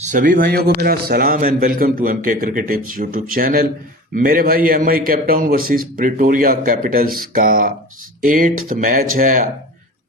सभी भाइयों को मेरा सलाम and welcome to MK cricket tips YouTube channel. मेरे भाई MI Cape Town versus Pretoria Capitals का 8th मैच है।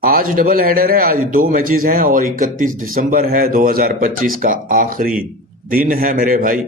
आज डबल हेडर है, आज दो मैचेस हैं और 31 दिसंबर है 2025 का आखिरी दिन है मेरे भाई,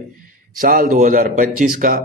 साल 2025 का।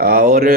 और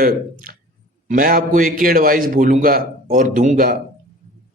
मैं आपको एक ही एडवाइस भूलूंगा और दूंगा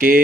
कि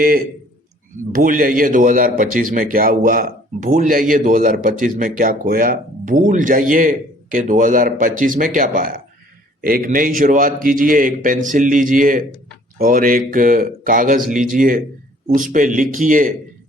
भूल जाइए 2025 में क्या हुआ, भूल जाइए 2025 में क्या खोया, भूल जाइए कि 2025 में क्या पाया। एक नई शुरुआत कीजिए, एक पेंसिल लीजिए और एक कागज लीजिए, उस पे लिखिए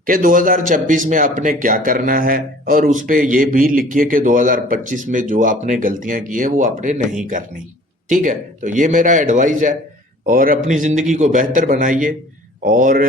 कि 2026 में आपने क्या करना है और उस पे ये भी लिखिए कि 2025 में जो आपने गलतियां की है वो आपने नहीं करनी। ठीक है, तो ये मेरा एडवाइस है। और अपनी जिंदगी को बेहतर बनाइए। और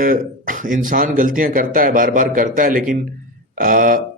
इंसान गलतियां करता है, बार बार करता है, लेकिन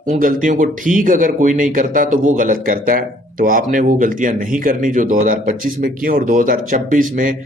उन गलतियों को ठीक अगर कोई नहीं करता तो वो गलत करता है। तो आपने वो गलतियां नहीं करनी जो 2025 में की, और 2026 में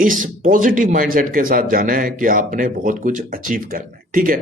इस पॉजिटिव माइंडसेट के साथ जाना है कि आपने बहुत कुछ अचीव करना है। ठीक है,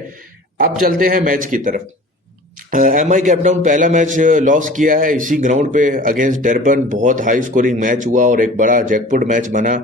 अब चलते हैं मैच की तरफ। एमआई केप टाउन पहला मैच लॉस किया है इसी ग्राउंड पे अगेंस्ट डरबन। बहुत हाई स्कोरिंग मैच हुआ और एक बड़ा जैकपॉट मैच बना।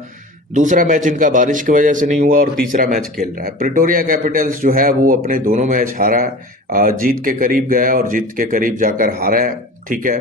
दूसरा मैच इनका बारिश की वजह से नहीं हुआ और तीसरा मैच खेल रहा है। प्रिटोरिया कैपिटल्स जो है वो अपने दोनों मैच हारा है, जीत के करीब गया और जीत के करीब जाकर हारा है। ठीक है,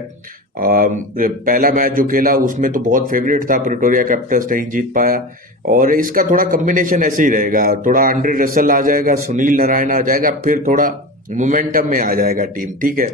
पहला मैच जो खेला उसमें तो बहुत फेवरेट था, प्रिटोरिया कैपिटल्स नहीं जीत पाया। और इसका थोड़ा कॉम्बिनेशन ऐसे ही रहेगा, थोड़ा आंड्रे रसल आ जाएगा, सुनील नारायण आ जाएगा, फिर थोड़ा मोमेंटम में आ जाएगा टीम। ठीक है,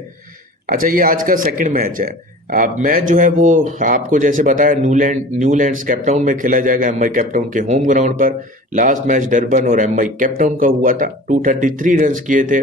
अच्छा ये आज का सेकंड मैच है। अब मैच जो है वो आपको जैसे बताया न्यूलैंड्स केप टाउन में खेला जाएगा, एमआई केप टाउन के होम ग्राउंड पर। लास्ट मैच डरबन और एमआई केप टाउन का हुआ था। 233 रन किए थे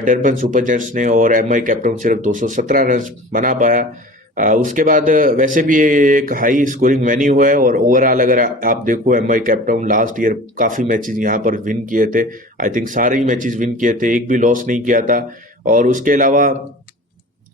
डरबन सुपर जेट्स ने और एमआई केप टाउन सिर्फ 217 रन बना पाया। उसके बाद वैसे भी ये एक हाई स्कोरिंग वेन्यू हुआ है और ओवरऑल अगर आप देखो MI Cape town last year काफी मैचेस यहाँ पर विन किए थे। आई थिंक सारे ही मैचेस विन किए थे, एक भी लॉस नहीं किया था। और उसके अलावा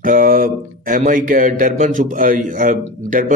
एम आई के डरबन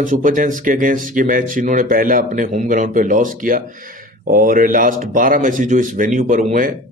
सुपर जेंट्स के अगेंस्ट ये मैच इन्होंने पहला अपने होम ग्राउंड पे लॉस किया। और लास्ट 12 मैचेस जो इस वेन्यू पर हुए हैं,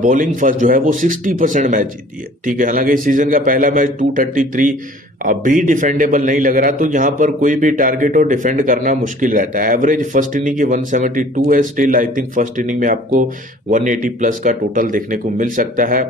बॉलिंग फर्स्ट जो है वो 60% मैच जीती है। ठीक है, हालांकि इस सीजन का पहला मैच 233 अभी डिफेंडेबल नहीं लग रहा, तो यहाँ पर कोई भी टारगेट और डिफेंड करना मुश्किल रहता है। एवरेज फर्स्ट इनिंग की 172 है, still I think first inning में आपको 180 प्लस का टोटल देखने को मिल सकता है।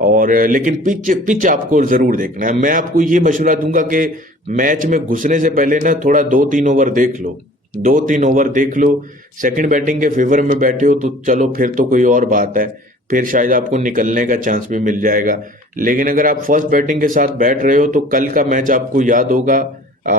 और लेकिन पिच पिच आपको जरूर देखना है। मैं आपको ये मशवरा दूंगा कि मैच में घुसने से पहले ना थोड़ा 2-3 ओवर देख लो, 2-3 ओवर देख लो। सेकंड बैटिंग के फेवर में बैठे हो तो चलो फिर तो कोई और बात है, फिर शायद आपको निकलने का चांस भी मिल जाएगा। लेकिन अगर आप फर्स्ट बैटिंग के साथ बैठ रहे हो तो कल का मैच आपको याद होगा,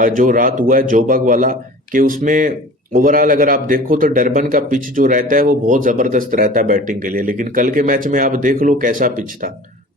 जो रात हुआ है जोबर्ग वाला, कि उसमें ओवरऑल अगर आप देखो तो डरबन का पिच जो रहता है वो बहुत जबरदस्त रहता है बैटिंग के लिए, लेकिन कल के मैच में आप देख लो कैसा पिच था।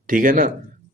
ठीक है ना,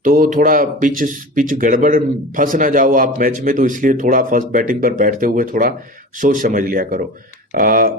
तो थोड़ा पिच पिच गड़बड़ फंस ना जाओ आप मैच में, तो इसलिए थोड़ा फर्स्ट बैटिंग पर बैठते हुए थोड़ा सोच समझ लिया करो।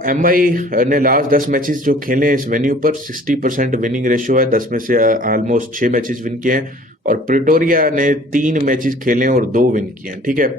एम आई ने लास्ट 10 मैचेस जो खेले हैं इस वेन्यू पर 60% विनिंग रेशियो है, 10 में से ऑलमोस्ट 6 मैचेस विन किए हैं। और प्रिटोरिया ने 3 मैचेस खेले हैं और 2 विन किए हैं। ठीक है,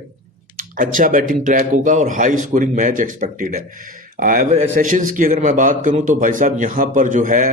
अच्छा बैटिंग ट्रैक होगा और हाई स्कोरिंग मैच एक्सपेक्टेड है। सेशंस की अगर मैं बात करूं तो भाई साहब यहाँ पर जो है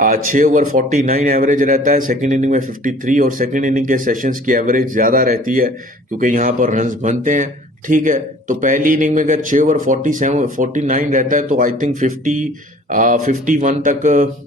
6 ओवर 49 एवरेज रहता है, सेकंड इनिंग में 53, और सेकंड इनिंग के सेशंस की एवरेज ज्यादा रहती है क्योंकि यहाँ पर रन्स बनते हैं। ठीक है, तो पहली इनिंग में अगर 6 ओवर 49 रहता है तो आई थिंक 51 तक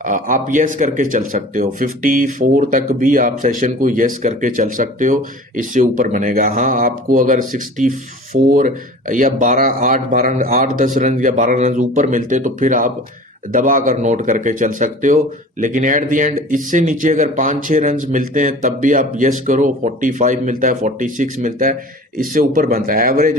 आप यस करके चल सकते हो। 54 तक भी आप सेशन को यस करके चल सकते हो, इससे ऊपर बनेगा। हाँ, आपको अगर 64 या 8-10 रन या 12 रन ऊपर मिलते तो फिर आप दबा कर नोट करके चल सकते हो। लेकिन एट द एंड इससे नीचे अगर 5-6 रन मिलते हैं तब भी आप यस करो। 45 मिलता है, 46 मिलता है, इससे ऊपर बनता है। एवरेज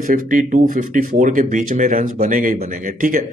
52-54 के बीच में रन बनेंगे ही बनेंगे। ठीक है,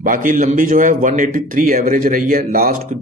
बाकी लंबी जो है 183 एवरेज रही है लास्ट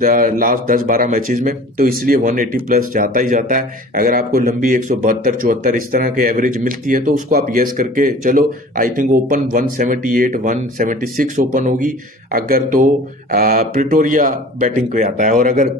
10-12 मैचेस में, तो इसलिए 180 प्लस जाता ही जाता है। अगर आपको लंबी 172-74 इस तरह के एवरेज मिलती है तो उसको आप यस करके चलो। आई थिंक ओपन 178 176 ओपन होगी अगर तो प्रिटोरिया बैटिंग पे आता है, और अगर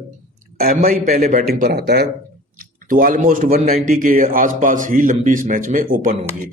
एमआई पहले बैटिंग पर आता है तो ऑलमोस्ट 190 के आसपास ही लंबी इस मैच में ओपन होगी।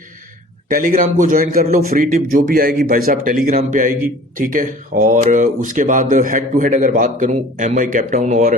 टेलीग्राम को ज्वाइन कर लो, फ्री टिप जो भी आएगी भाई साहब टेलीग्राम पे आएगी। ठीक है, और उसके बाद हेड टू हेड अगर बात करूं एमआई केप टाउन और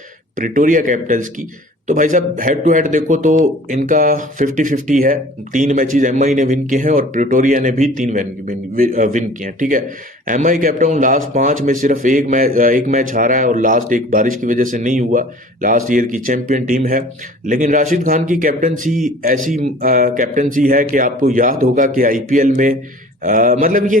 प्रिटोरिया कैपिटल्स की, तो भाई साहब हेड टू हेड देखो तो इनका 50-50 है। 3 मैचेस एमआई ने विन किए हैं और प्रिटोरिया ने भी 3 विन किए हैं, ठीक है। एमआई कैपटाउन लास्ट 5 में सिर्फ एक मैच हारा है और लास्ट एक बारिश की वजह से नहीं हुआ। लास्ट ईयर की चैंपियन टीम है। लेकिन राशिद खान की कैप्टनसी ऐसी कैप्टनसी है कि आपको याद होगा कि आईपीएल में मतलब ये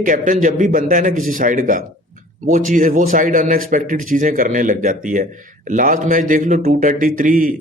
कैप्टन जब भी बनता है ना किसी साइड का, वो साइड अनएक्सपेक्टेड चीजें करने लग जाती है। लास्ट मैच देख लो 233,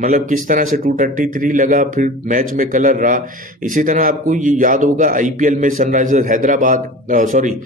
मतलब किस तरह से 233 लगा, फिर मैच में कलर रहा। इसी तरह आपको ये याद होगा आईपीएल में Sunrisers Hyderabad sorry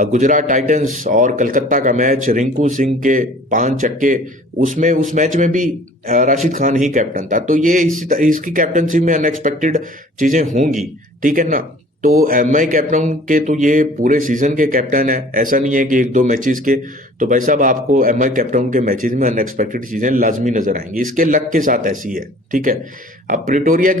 Gujarat Titans और कलकत्ता का मैच, रिंकू सिंह के 5 छक्के, उसमें उस मैच में भी राशिद खान ही कैप्टन था। तो ये इसकी कैप्टनसी में अनएक्सपेक्टेड चीजें होंगी, ठीक है ना। तो एमआई कैप्टन के तो ये पूरे सीजन के कैप्टन है, ऐसा नहीं है कि 1-2 मैचेस के। तो भाई साहब आपको एमआई कैप्टन के मैचेस में अनएक्सपेक्टेड चीजें लाजमी नजर आएंगी, इसके लक के साथ ऐसी है, ठीक है। अब प्रिटोरिया की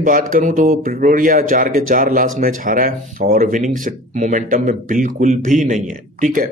बात करूं तो प्रिटोरिया 4 के 4 लास्ट मैच हारा है और विनिंग मोमेंटम में बिल्कुल भी नहीं है, ठीक है।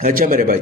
अच्छा मेरे भाई,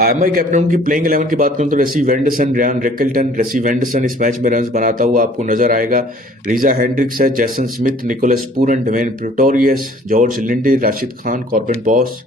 एमआई कैप्टन की प्लेइंग 11 की बात करूं तो रेसी वेंडरसन, रियान रिकल्टन। रेसी वेंडरसन इस मैच में रन बनाता हुआ आपको नजर आएगा। रीजा हेंड्रिक्स है, Jason Smith, Nicholas Pooran, Dwaine Pretorius, George Linde, Rashid Khan, Corbin Bosch,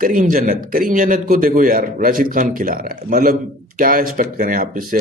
Karim Janat को देखो यार, राशिद खान खिला रहा है, मतलब क्या एक्सपेक्ट करें आप इससे।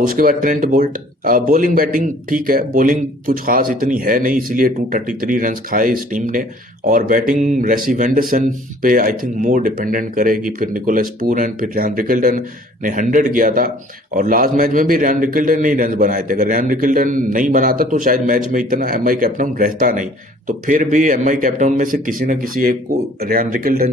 उसके बाद ट्रेंट बोल्ट। बॉलिंग बैटिंग ठीक है, बॉलिंग कुछ खास इतनी है नहीं, इसीलिए 233 रन खाए इस टीम ने। और बैटिंग रेसी वेंडरसन पे आई थिंक मोर डिपेंडेंट करेगी, फिर निकोलस पूरन, फिर रैन रिकल्टन ने 100 किया था। और लास्ट मैच में भी रैन रिकल्टन ने ही रन बनाए थे, अगर रैन रिकल्टन नहीं बनाता तो शायद मैच में इतना एमआई कैप्टन रहता नहीं। तो फिर भी एमआई कैप्टन में से किसी न किसी एक को रैन रिकल्टन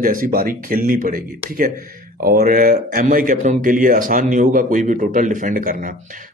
जैसी बारी खेलनी पड़ेगी, ठीक है। और एमआई कैप्टन के लिए आसान नहीं होगा कोई भी टोटल डिफेंड करना।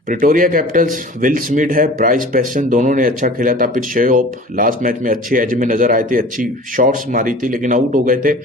प्रिटोरिया कैपिटल्स, विल स्मिथ है, ब्राइस पेस्टन, दोनों ने अच्छा खेला था। फिर शे होप लास्ट मैच में अच्छे एज में नजर आए थे, अच्छी शॉट्स मारी थी लेकिन आउट हो गए थे।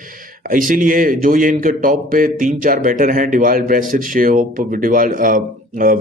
इसीलिए जो ये इनके टॉप पे 3-4 बैटर हैं, डिवाल्ड ब्रेसिट, शे होप,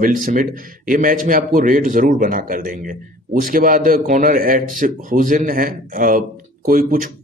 विल स्मिथ, ये मैच में आपको रेट जरूर बना कर देंगे। उसके बाद कॉनर हुजिन है, कोई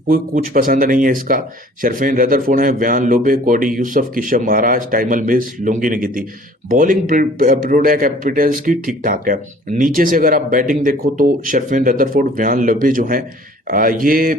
कुछ पसंद नहीं है इसका। शरफेन रदरफोर्ड है, Wihan Lubbe, Codi Yusuf, Keshav Maharaj, Tymal Mills, Lungi Ngidi. Bowling Pretoria Capitals की ठीक ठाक है। नीचे से अगर आप बैटिंग देखो तो शरफेन रदरफोर्ड, व्यान लोबे जो हैं ये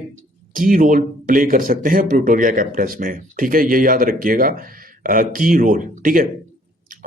की रोल प्ले कर सकते हैं प्रिटोरिया कैपिटल्स में, ठीक है, ये याद रखिएगा, की रोल, ठीक है।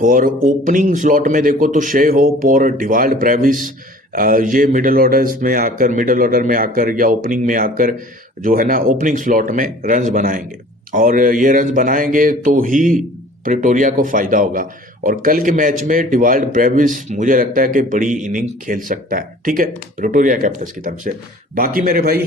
और ओपनिंग स्लॉट में देखो तो शे होप और डिवाल्ड ब्रेविस, ये मिडिल ऑर्डर में आकर या ओपनिंग में आकर जो है ना ओपनिंग स्लॉट में रन्स बनाएंगे। और ये रन्स बनाएंगे तो ही प्रिटोरिया को फायदा होगा। और कल के मैच में डिवाल्ड ब्रेविस मुझे लगता है कि बड़ी इनिंग खेल सकता है, ठीक है, प्रिटोरिया कैपिटल्स की तरफ से। बाकी मेरे भाई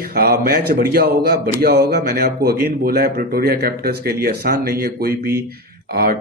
मैच बढ़िया होगा। मैंने आपको अगेन बोला है प्रिटोरिया कैपिटल्स के लिए आसान नहीं है कोई भी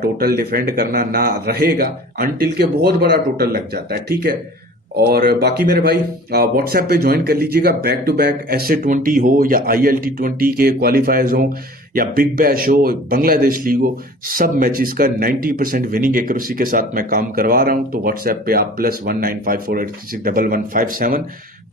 टोटल डिफेंड करना ना रहेगा, अनटिल के बहुत बड़ा टोटल लग जाता है, ठीक है। और बाकी मेरे भाई व्हाट्सएप पे ज्वाइन कर लीजिएगा। बैक टू बैक SA20 हो या ILT20 के क्वालिफायर्स हो या बिग बैश हो, बांग्लादेश लीग हो, सब मैचेस का 90% विनिंग एक्यूरेसी के साथ मैं काम करवा रहा हूं। तो व्हाट्सएप पे आप +195483611157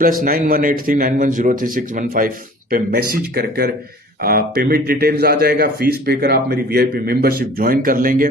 +918391036115 पे मैसेज कर पेमेंट डिटेल्स आ जाएगा। फीस पे कर आप मेरी VIP मेंबरशिप ज्वाइन कर लेंगे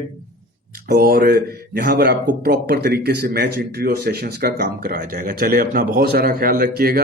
और यहां पर आपको प्रॉपर तरीके से मैच एंट्री और सेशंस का काम कराया जाएगा। चले, अपना बहुत सारा ख्याल रखिएगा।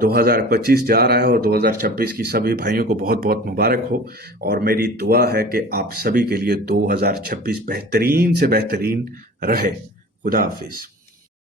2025 जा रहा है और 2026 की सभी भाइयों को बहुत बहुत मुबारक हो। और मेरी दुआ है कि आप सभी के लिए 2026 बेहतरीन से बेहतरीन रहे। खुदा हाफिज।